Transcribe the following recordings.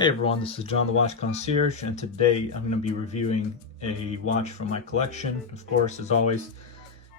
Hey everyone, this is John the Watch Concierge, and today I'm going to be reviewing a watch from my collection, of course, as always.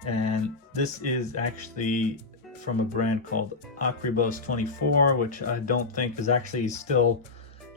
And this is actually from a brand called Akribos XXIV, which I don't think is actually still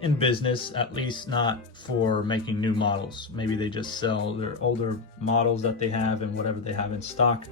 in business, at least not for making new models. Maybe they just sell their older models that they have and whatever they have in stock.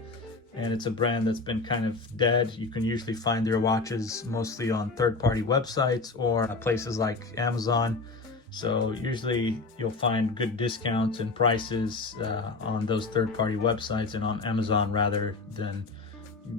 And it's a brand that's been kind of dead. You can usually find their watches mostly on third-party websites or places like Amazon. So usually you'll find good discounts and prices on those third-party websites and on Amazon rather than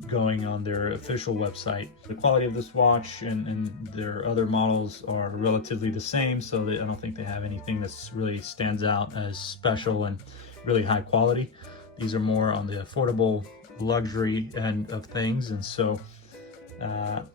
going on their official website. The quality of this watch and their other models are relatively the same, so I don't think they have anything that's really stands out as special and really high quality. These are more on the affordable luxury end of things, and so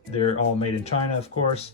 they're all made in China, of course.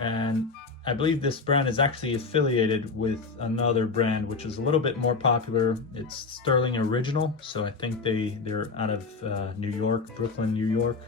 And I believe this brand is actually affiliated with another brand which is a little bit more popular. It's Sterling Original, so I think they're out of New York, Brooklyn, New York,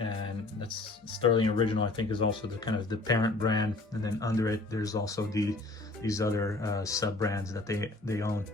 and that's Sterling Original. I think is also the kind of the parent brand, and then under it there's also these other sub brands that they own.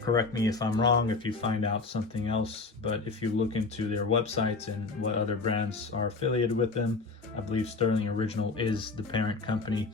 Correct me if I'm wrong if you find out something else, but if you look into their websites and what other brands are affiliated with them, I believe Sterling Original is the parent company.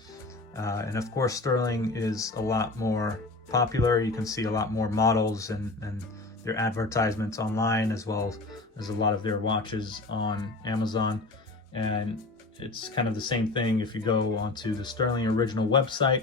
And of course, Sterling is a lot more popular. You can see a lot more models and their advertisements online, as well as a lot of their watches on Amazon. And it's kind of the same thing if you go onto the Sterling Original website.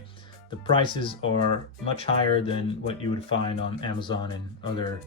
The prices are much higher than what you would find on Amazon and other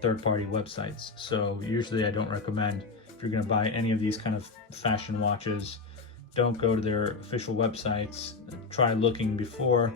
third-party websites. So usually I don't recommend, if you're going to buy any of these kind of fashion watches, don't go to their official websites. Try looking before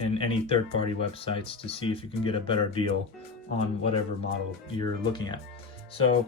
in any third-party websites to see if you can get a better deal on whatever model you're looking at. So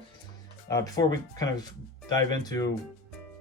before we kind of dive into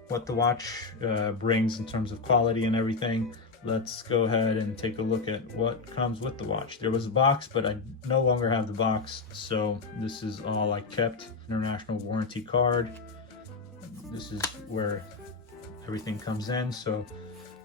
what the watch brings in terms of quality and everything, let's go ahead and take a look at what comes with the watch. There was a box, but I no longer have the box, so this is all I kept. International warranty card. This is where everything comes in. So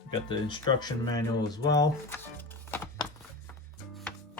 you got the instruction manual as well,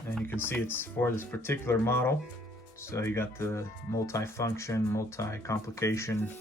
and you can see it's for this particular model. So you got the multi-function, multi-complication,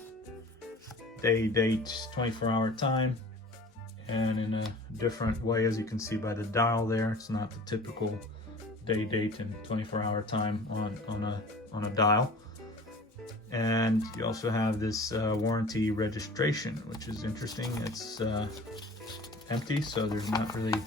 day, date, 24-hour time, and in a different way, as you can see by the dial there. It's not the typical day, date, and 24-hour time on a dial. And you also have this warranty registration, which is interesting. It's empty, so there's not really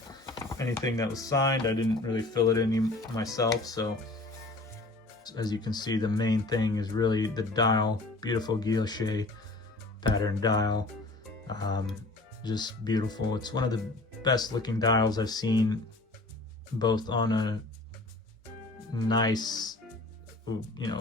anything that was signed. I didn't really fill it in myself, so as you can see, the main thing is really the dial. Beautiful guilloche pattern dial. Just beautiful. It's one of the best looking dials I've seen, both on a nice,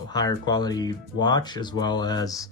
higher quality watch as well as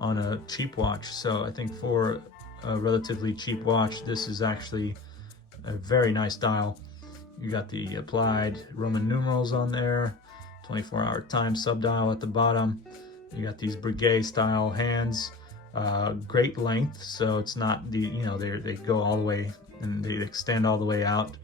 on a cheap watch. So I think for a relatively cheap watch, this is actually a very nice dial. You got the applied Roman numerals on there, 24-hour time sub-dial at the bottom. You got these Breguet style hands. Great length, so it's not the they go all the way and they extend all the way out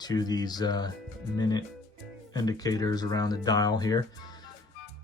to these minute indicators around the dial here,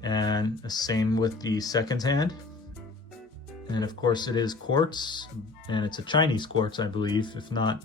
and the same with the second hand. And of course it is quartz, and it's a Chinese quartz, I believe. If not,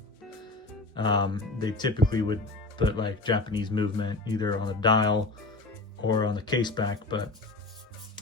they typically would put like Japanese movement either on the dial or on the case back, but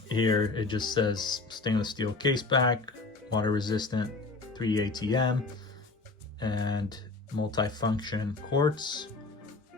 here it just says stainless steel case back, water resistant, 3 ATM, and multi-function quartz.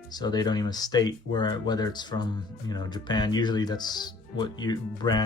So they don't even state whether it's from Japan. Usually that's what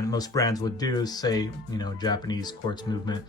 most brands would do, say Japanese quartz movement,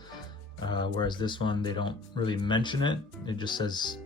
whereas this one they don't really mention it. It just says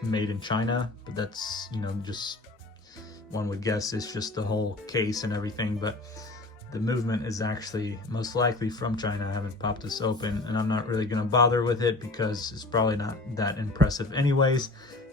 made in China, but that's just one would guess it's just the whole case and everything, but the movement is actually most likely from China. I haven't popped this open, and I'm not really going to bother with it because it's probably not that impressive anyways.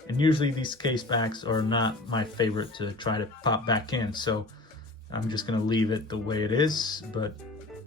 And usually these case backs are not my favorite to try to pop back in, so I'm just going to leave it the way it is. But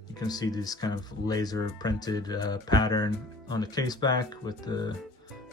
You can see this kind of laser printed pattern on the case back with the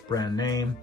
brand name.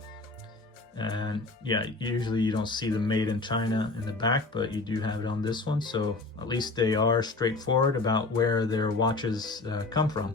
And yeah, usually you don't see the made in China in the back, but you do have it on this one. So at least they are straightforward about where their watches come from.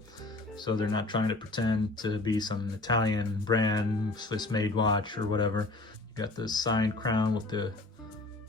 So they're not trying to pretend to be some Italian brand, Swiss made watch or whatever. You got the signed crown with the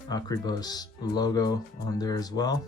Akribos logo on there as well.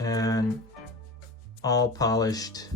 And all polished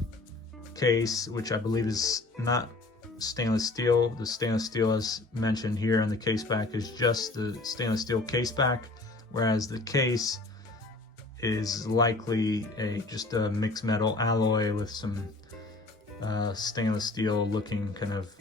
case, which I believe is not stainless steel. The stainless steel, as mentioned here on the case back, is just the stainless steel case back, whereas the case is likely just a mixed metal alloy with some stainless steel looking kind of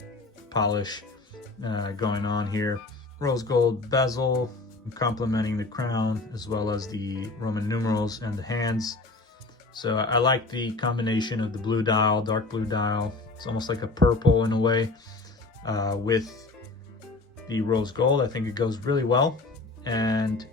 polish going on here. Rose gold bezel complementing the crown, as well as the Roman numerals and the hands. So I like the combination of the blue dial, dark blue dial. It's almost like a purple in a way with the rose gold. I think it goes really well. And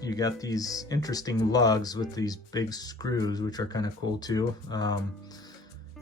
you got these interesting lugs with these big screws, which are kind of cool too.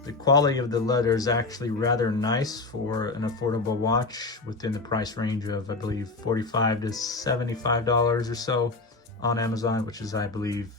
The quality of the leather is actually rather nice for an affordable watch within the price range of, I believe, $45 to $75 or so on Amazon, which is, I believe,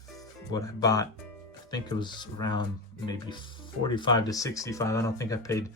what I bought. I think it was around maybe $45 to $65. I don't think I paid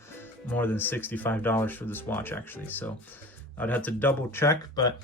more than $65 for this watch actually. So I'd have to double check, but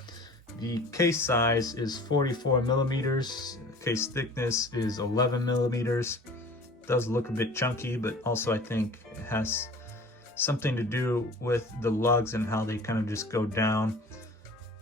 the case size is 44 millimeters. Case thickness is 11 millimeters. Does look a bit chunky, but also I think it has something to do with the lugs and how they kind of just go down.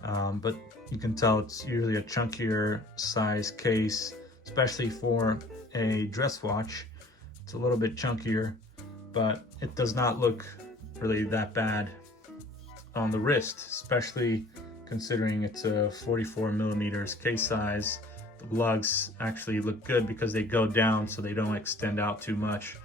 But you can tell it's usually a chunkier size case, especially for a dress watch. It's a little bit chunkier, but it does not look really that bad on the wrist, especially considering it's a 44 millimeters case size. The lugs actually look good because they go down so they don't extend out too much.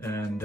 And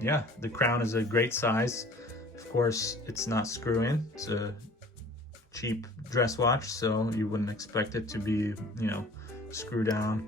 yeah, the crown is a great size. Of course, it's not screw in. It's a cheap dress watch, so you wouldn't expect it to be, you know, screw down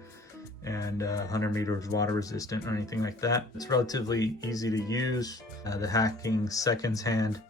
and 100 meters water resistant or anything like that. It's relatively easy to use. The hacking seconds hand,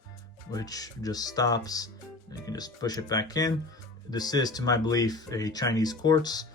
which just stops. You can just push it back in. This is, to my belief, a Chinese quartz,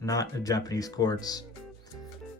not a Japanese quartz.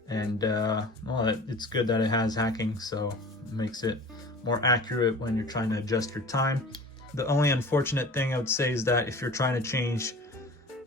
And well, it's good that it has hacking, so it makes it more accurate when you're trying to adjust your time. The only unfortunate thing I would say is that if you're trying to change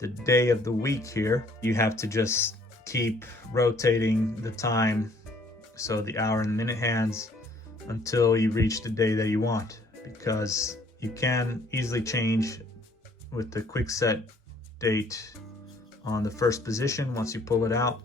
the day of the week here, you have to just keep rotating the time, so the hour and minute hands, until you reach the day that you want, because you can easily change with the quick set date on the first position. Once you pull it out,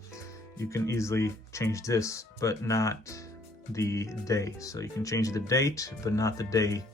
you can easily change this, but not the day. So you can change the date, but not the day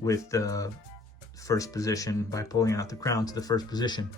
with the first position by pulling out the crown to the first position.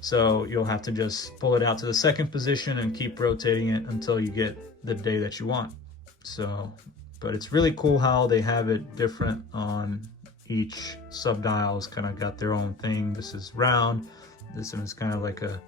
So you'll have to just pull it out to the second position and keep rotating it until you get the day that you want. So, but it's really cool how they have it different on each sub-dial's kind of got their own thing. This is round, this one is kind of like a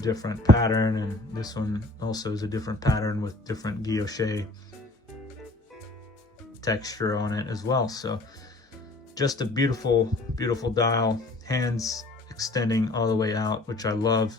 different pattern, and this one also is a different pattern with different guilloche texture on it as well. So just a beautiful, beautiful dial. Hands extending all the way out, which I love.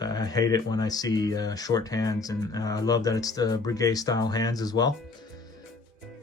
I hate it when I see short hands, and I love that it's the brigade style hands as well.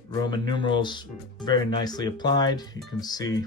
Roman numerals very nicely applied. You can see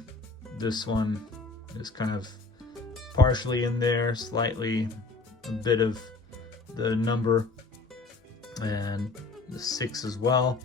this one is kind of partially in there, slightly a bit of the number, and the 6 as well.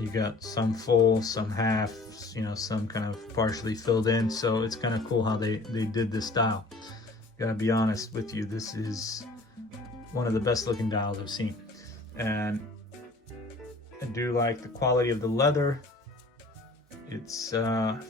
You got some full, some half, you know, some kind of partially filled in. So it's kind of cool how they did this dial. Gotta be honest with you, this is one of the best looking dials I've seen. And I do like the quality of the leather. It's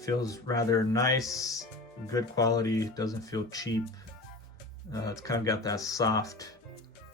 feels rather nice, good quality, doesn't feel cheap. It's kind of got that soft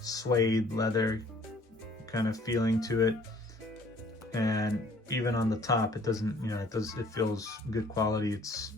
suede leather kind of feeling to it. And even on the top, it doesn't, you know, it feels good quality. It's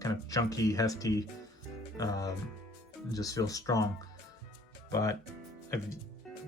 kind of chunky, hefty, It just feels strong. But I've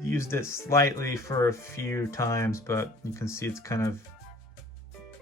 used it slightly for a few times, but you can see it's kind of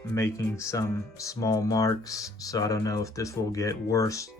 making some small marks, so I don't know if this will get worse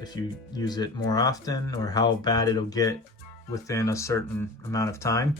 if you use it more often, or how bad it'll get within a certain amount of time.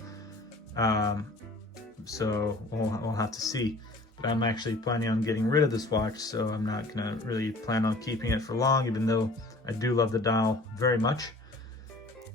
So we'll have to see. But I'm actually planning on getting rid of this watch, so I'm not gonna really plan on keeping it for long, even though I do love the dial very much.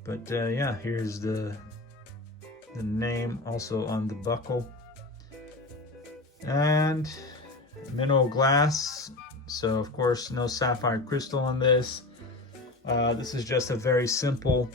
But yeah, here's the name also on the buckle. And mineral glass, so of course no sapphire crystal on this. This is just a very simple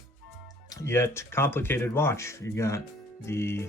yet complicated watch. You got the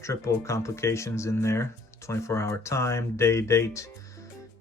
triple complications in there, 24-hour time, day, date,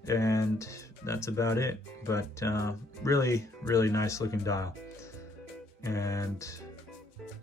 and that's about it. But really nice looking dial. And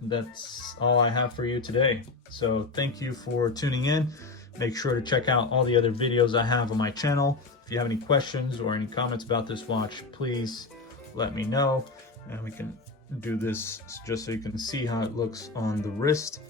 that's all I have for you today. So thank you for tuning in. Make sure to check out all the other videos I have on my channel. If you have any questions or any comments about this watch, please let me know, and we can do this just so you can see how it looks on the wrist.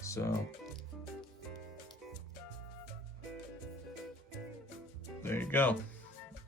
So there you go.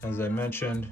As I mentioned,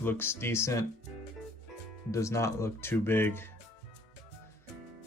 looks decent. Does not look too big.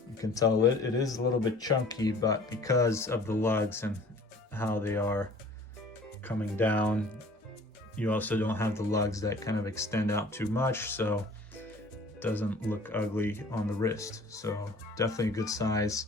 You can tell it is a little bit chunky, but because of the lugs and how they are coming down, you also don't have the lugs that kind of extend out too much, so it doesn't look ugly on the wrist. So definitely a good size.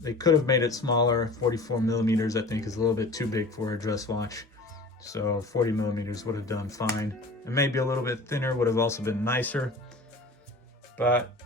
They could have made it smaller. 44 millimeters I think is a little bit too big for a dress watch, so 40 millimeters would have done fine, and maybe a little bit thinner would have also been nicer. But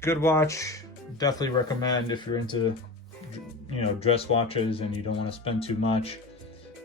good watch. Definitely recommend if you're into, you know, dress watches and you don't want to spend too much.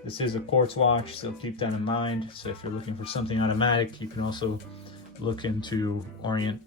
This is a quartz watch, so keep that in mind. So if you're looking for something automatic, you can also look into Orient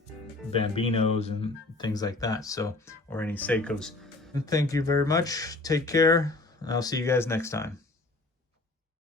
Bambinos and things like that, so, or any Seikos. And thank you very much. Take care. I'll see you guys next time.